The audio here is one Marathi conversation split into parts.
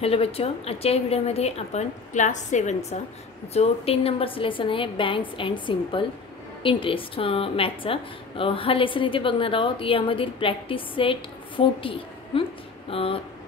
हेलो बच्चों, आजच्या या व्हिडिओमध्ये आपण क्लास 7चा जो 10 नंबरचा लेसन आहे बँक्स अँड सिंपल इंटरेस्ट मॅथचा हा लेसन इथे बघणार आहोत। यामधील practice set 40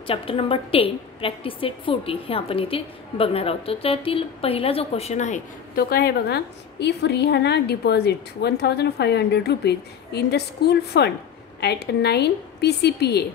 chapter number 10 practice set 40 हे आपण इथे बघणार आहोत। तर त्यातील पहिला जो क्वेश्चन आहे तो काय आहे बघा, if Rihana deposit 1500 rupees in the school fund at 9 PCPA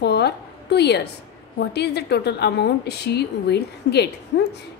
for 2 years, what is the total amount she will get.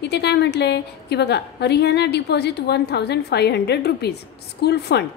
इथे काय म्हटलंय की बघा, Rihana deposit 1500 rupees school fund.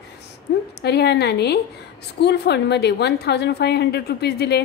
रिहानाने स्कूल फंडमध्ये 1500 रुपीज दिले।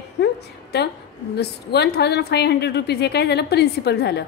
तर 1500 रुपीज हे काय झालं, प्रिन्सिपल झालं,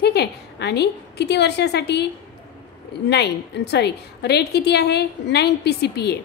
ठीक आहे। आणि किती वर्षासाठी, 9 रेट किती आहे 9 PCPA,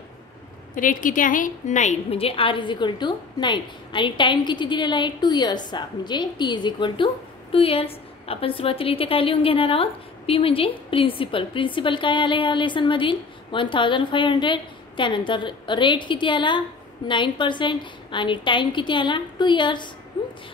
रेट किती आहे 9 म्हणजे R इज इक्वल टू 9 आणि टाइम किती दिलेला आहे 2 इयर्सचा म्हणजे T is equal to 2 years. आपण सुरुवातीला इथे काय लिहून घेणार आहोत, P म्हणजे प्रिन्सिपल काय आलं या लेसन मधील 1500, त्यानंतर रेट किती आला 9% आणि टाइम किती आला 2 इयर्स।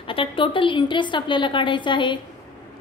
आता टोटल इंटरेस्ट आपल्याला काढायचा आहे,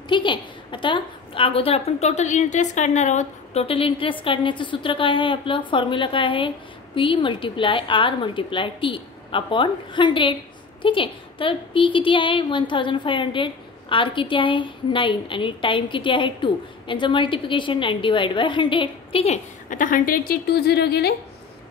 ठीक आहे। आता अगोदर आपण टोटल इंटरेस्ट काढणार आहोत। टोटल इंटरेस्ट काढण्याचं सूत्र काय आहे, आपलं फॉर्म्युला काय आहे, P multiply R multiply T upon 100, ठीक आहे। तर P किती आहे 1500, R किती आहे 9 आणि टाइम किती आहे 2, यांचं मल्टिप्लिकेशन अँड डिवाइड बाय 100, ठीक आहे। आता 100 चे 2 0 गेले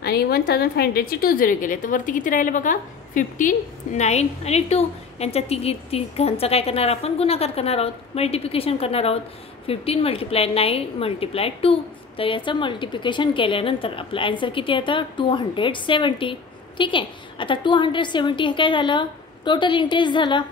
आणि 1500 चे 2 0 गेले, तर वरती किती राहिले बघा 15, 9 आणि 2 यांचा तिघांचा काय करणार आपण, गुणाकार करणार आहोत, मल्टिप्लिकेशन करणार आहोत। 15 मल्टिप्लाय 9 मल्टिप्लाय 2, तर याचं मल्टिप्लिकेशन केल्यानंतर आपलं आन्सर किती येतं 270, ठीक आहे। आता 270 हे काय झालं, टोटल इंटरेस्ट झाला।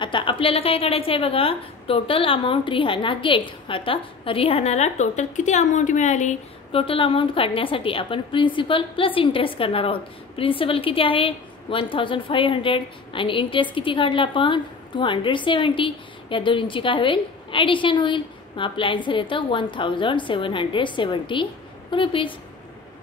आता आपल्याला काय काढायचं आहे बघा, टोटल अमाऊंट रिहाना गेट। आता रिहानाला टोटल किती अमाऊंट मिळाली, टोटल अमाऊंट काढण्यासाठी आपण प्रिन्सिपल प्लस इंटरेस्ट करणार आहोत। प्रिन्सिपल किती आहे 1500 आणि इंटरेस्ट किती काढला आपण 270, या दोन्हींची काय होईल ॲडिशन होईल, मग आपलं आन्सर येतं 1770 रुपीज,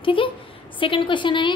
ठीक आहे। सेकंड क्वेश्चन आहे,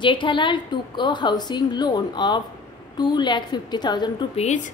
Jethalal took a housing loan of 2,50,000 rupees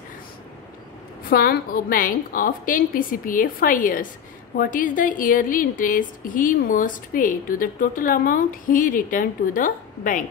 from a bank of 10 PCPA 5 years. What is the yearly interest he must pay to the total amount he returned to the bank?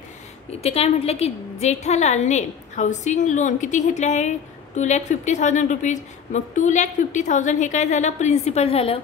इथे काय म्हटलं की जेठालालने हाऊसिंग लोन किती घेतले आहे 2,50,000 रुपीज, मग 2,50,000 हे काय झालं प्रिन्सिपल झालं,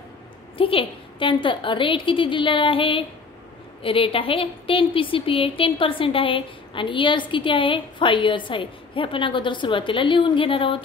ठीक आहे। त्यानंतर रेट किती दिलेला आहे, रेट आहे 10 PCPA 10% आहे आणि इयर्स किती आहे 5 इयर्स आहे, हे आपण अगोदर सुरुवातीला लिहून घेणार आहोत,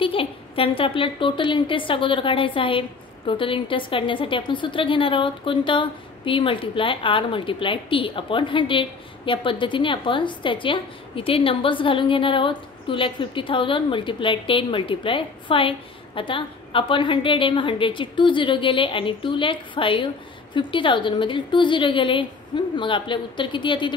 ठीक आहे। त्यानंतर आपल्याला टोटल इंटरेस्ट अगोदर काढायचं आहे। टोटल इंटरेस्ट काढण्यासाठी आपण सूत्र घेणार आहोत, कोणतं P multiply R multiply T upon 100, या पद्धतीने आपण त्याच्या इथे नंबर्स घालून घेणार आहोत। 2,50,000 मल्टिप्लाय 10 मल्टिप्लाय 5, आता आपण 100 आहे, मग 100 चे 2 0 गेले आणि 2,50,000 मधील 2 0 गेले, मग आपले उत्तर किती येते ते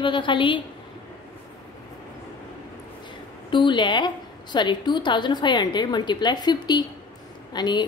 बघा खाली 2,500 मल्टिप्लाय 50 आणि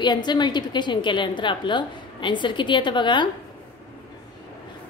यांचं मल्टिप्लिकेशन केल्यानंतर आपलं आन्सर किती येतं बघा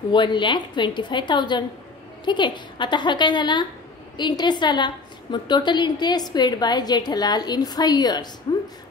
1,25,000, ठीक आहे। आता हा काय झाला इंटरेस्ट आला, मग total interest paid by Jethalal in 5 years.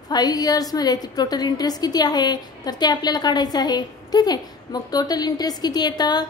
5 इयर्समध्ये टोटल इंटरेस्ट किती आहे तर ते आपल्याला काढायचं आहे, ठीक आहे। मग टोटल इंटरेस्ट किती येतं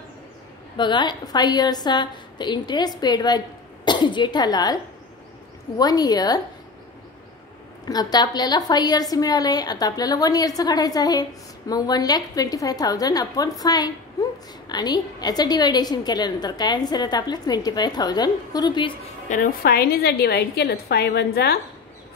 बघा 5 इयर्सचा, तर interest paid by Jethalal 1 year, आता आपल्याला 5 इयर्स मिळालंय, आता आपल्याला 1 इयरचं काढायचं आहे, मग 1,25,000 अपॉन 5 आणि याचं डिवायडेशन केल्यानंतर काय आन्सर येतं आपलं 25,000 रुपीज, कारण 5 ने जर डिवाइड केलं 5 1 जा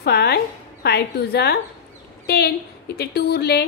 5, 5 2 जा 10, इथे 2 उरले,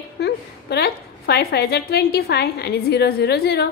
परत 5 5 जा 25 आणि 0 0 0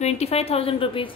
25,000 रुपीज,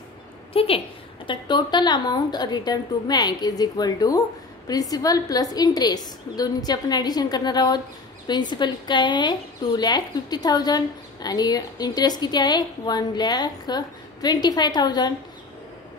ठीक आहे। आता total amount return to bank is equal to principal plus interest, दोन्हीचे आपण ॲडिशन करणार आहोत। प्रिन्सिपल काय आहे 2,50,000 आणि इंटरेस्ट किती आहे 1,25,000,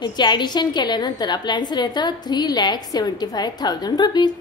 याची ॲडिशन केल्यानंतर आपलं आन्सर येतं 3,75,000 rupees.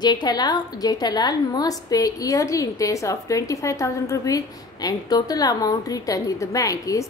Jethalal must pay yearly interest of 25,000 rupees and total amount return in the bank is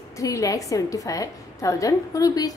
25,000 rupees.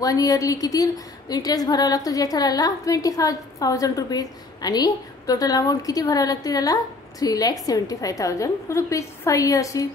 1 yearly किती इंटरेस्ट भरावा लागतो जेठालालला 25,000 रुपीज आणि टोटल अमाऊंट किती भरावं लागते त्याला 3,75,000 रुपीज 5 इयर्सची.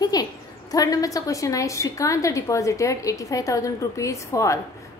ठीक आहे. थर्ड नंबरचा क्वेश्चन आहे Shrikant deposited 85,000 rupees for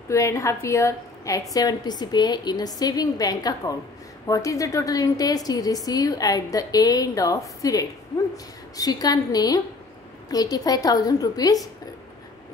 2.5 years at 7 PCPA in a saving bank account. What is the total interest he received at the end of period? श्रीकांतने 85,000 रुपीज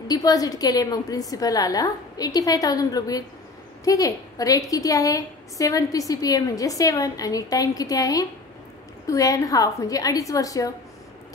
डिपॉझिट केले, मग प्रिन्सिपल आला 85,000 रुपीज. ठीक आहे. रेट किती आहे 7 PCPA म्हणजे 7 आणि टाइम किती आहे 2.5 म्हणजे 2.5 वर्ष.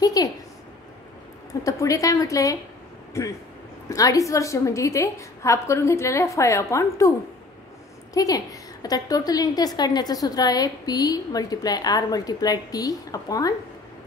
ठीक आहे. आता पुढे काय म्हटलंय 2.5 वर्ष म्हणजे इथे हाफ करून घेतलेलं आहे 5/2. ठीक आहे. आता टोटल इंटरेस्ट काढण्याचं सूत्र आहे P × R × T अपॉन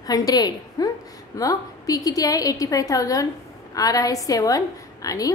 100. मग P किती आहे 85,000, R आहे 7 आणि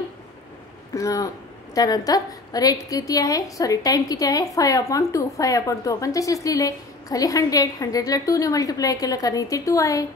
त्यानंतर रेट किती आहे टाइम किती आहे 5/2. 5/2 आपण तसेच लिहिले. खाली 100ला 2 ने मल्टिप्लाय केलं कारण इथे 2 आहे.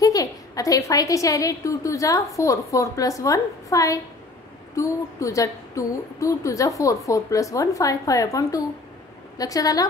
ठीक आहे. आता हे 5 कसे आले 2 2 जा 4 4 + 1 5 2 2 जा 2 2 2 जा 4 4 + 1 5 5/2. लक्षात आलं.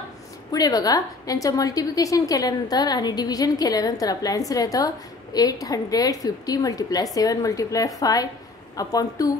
पुढे बघा यांचं मल्टिप्लिकेशन केल्यानंतर आणि डिव्हिजन केल्यानंतर आपलं आन्सर येतं 850 × 7 × 5/2.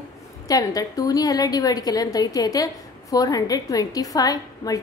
त्यानंतर 2 ने ह्याला डिवाइड केल्यानंतर इथे येते 425 ×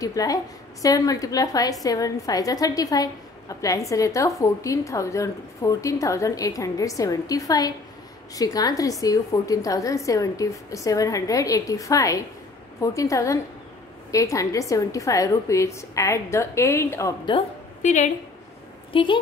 7 × 5 7 5 जा 35. आपलं आन्सर येतं 14,875. Shrikant receive 14,875 rupees at the end of the period. ठीक आहे.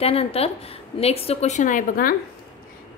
त्यानंतर नेक्स्ट जो क्वेश्चन आहे बघा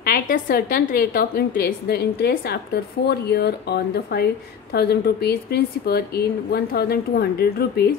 at a certain rate of interest the interest after 4 years on the 5,000 rupees principal in 1,200 rupees.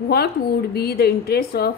What would be the interest of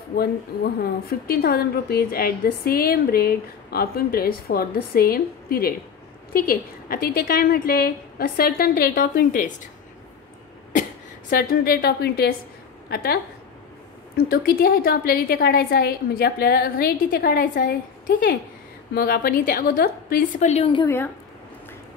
15,000 rupees at the same rate of interest for the same period? ठीक आहे. आता इथे काय म्हटलंय अ certain rate of interest. Certain rate of interest आता तो किती आहे तो आपल्याला इथे काढायचा आहे म्हणजे आपल्याला रेट इथे काढायचा आहे. ठीक आहे. मग आपण इथे अगोदर प्रिन्सिपल लिहून घेऊया.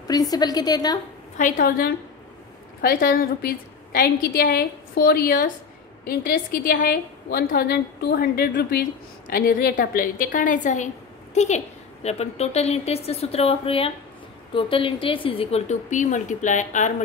प्रिन्सिपल किती येतं 5,000 रुपीज. टाइम किती आहे 4 years. इंटरेस्ट किती आहे 1,200 रुपीज आणि रेट आपल्याला इथे काढायचं आहे. ठीक आहे. तर आपण टोटल इंटरेस्टचं सूत्र वापरूया. Total interest is equal to P × R ×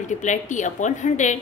T upon 100.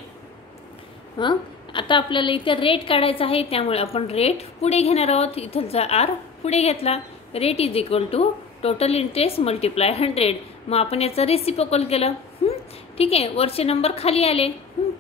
आता आपल्याला इथे रेट काढायचा आहे त्यामुळे आपण रेट पुढे घेणार आहोत. इथलचा R पुढे घेतला. Rate is equal to total interest × 100. मग आपण याचं रेसिप्रोकल केलं. ठीक आहे. वर्ष नंबर खाली आले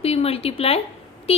P × T.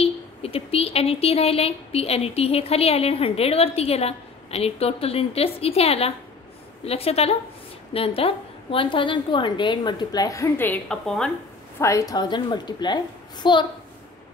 इथे P आणि T राहिले. P आणि T हे खाली आले 100 वरती गेला आणि टोटल इंटरेस्ट इथे आला. लक्षात आलं. नंतर 1,200 × 100 अपॉन 5,000 × 4.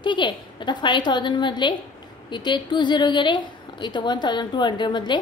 ठीक आहे. आता 5,000 मधले इथे 2 0 गेले. इथं 1,200 मधले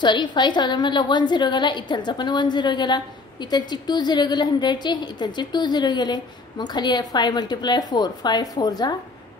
5,000 मधला 1 0 गेला. इथलचा पण 1 0 गेला. इथलची 2 0 गेले 100चे. इथलचे 2 0 गेले. मग खाली 5 × 4 5 4 जा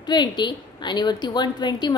20 आणि वरती 120 ×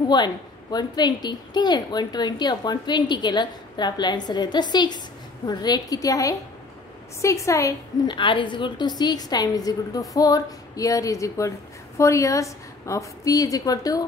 1 120. ठीक आहे. 120 अपॉन 20 केलं तर आपला आन्सर येतं 6. म्हणून रेट किती आहे 6 आहे. R is equal to 6 time is equal to 4 year is equal 4 years of P is equal to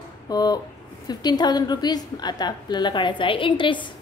15,000 rupees. आता आपल्याला काढायचं आहे इंटरेस्ट.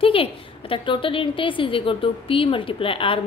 ठीक आहे. आता total interest is equal to P × R ×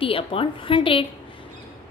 T upon 100.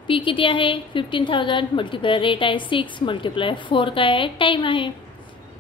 P किती आहे 15,000 मल्टिप्लाय रेट आहे 6 × 4 काय आहे टाइम आहे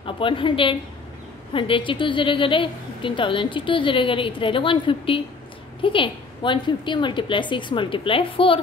अपॉन 100. 100ची 2 0 गेले. 15,000ची 2 0 गेले. इथे राहिले 150. ठीक आहे. 150 × 6 × 4.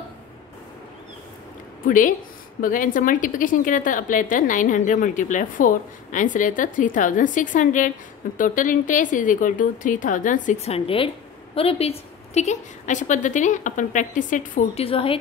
पुढे बघा यांचं मल्टिप्लिकेशन केलं तर आपल्या येतं 900 × 4. आन्सर येतं 3,600. Total interest is equal to 3,600 rupees. ठीक आहे. अशा पद्धतीने आपण प्रॅक्टिस सेट 40 जो आहे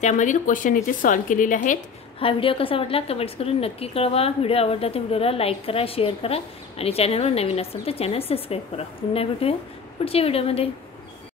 त्यामधील क्वेश्चन इथे सॉल्व्ह केलेले आहेत. हा व्हिडिओ कसा वाटला कमेंट्स करून नक्की कळवा. व्हिडिओ आवडला तर व्हिडिओला लाईक करा, शेअर करा आणि चॅनलवर नवीन असेल तर चॅनल सबस्क्राईब करा. पुन्हा भेटूया पुढच्या व्हिडिओमध्ये.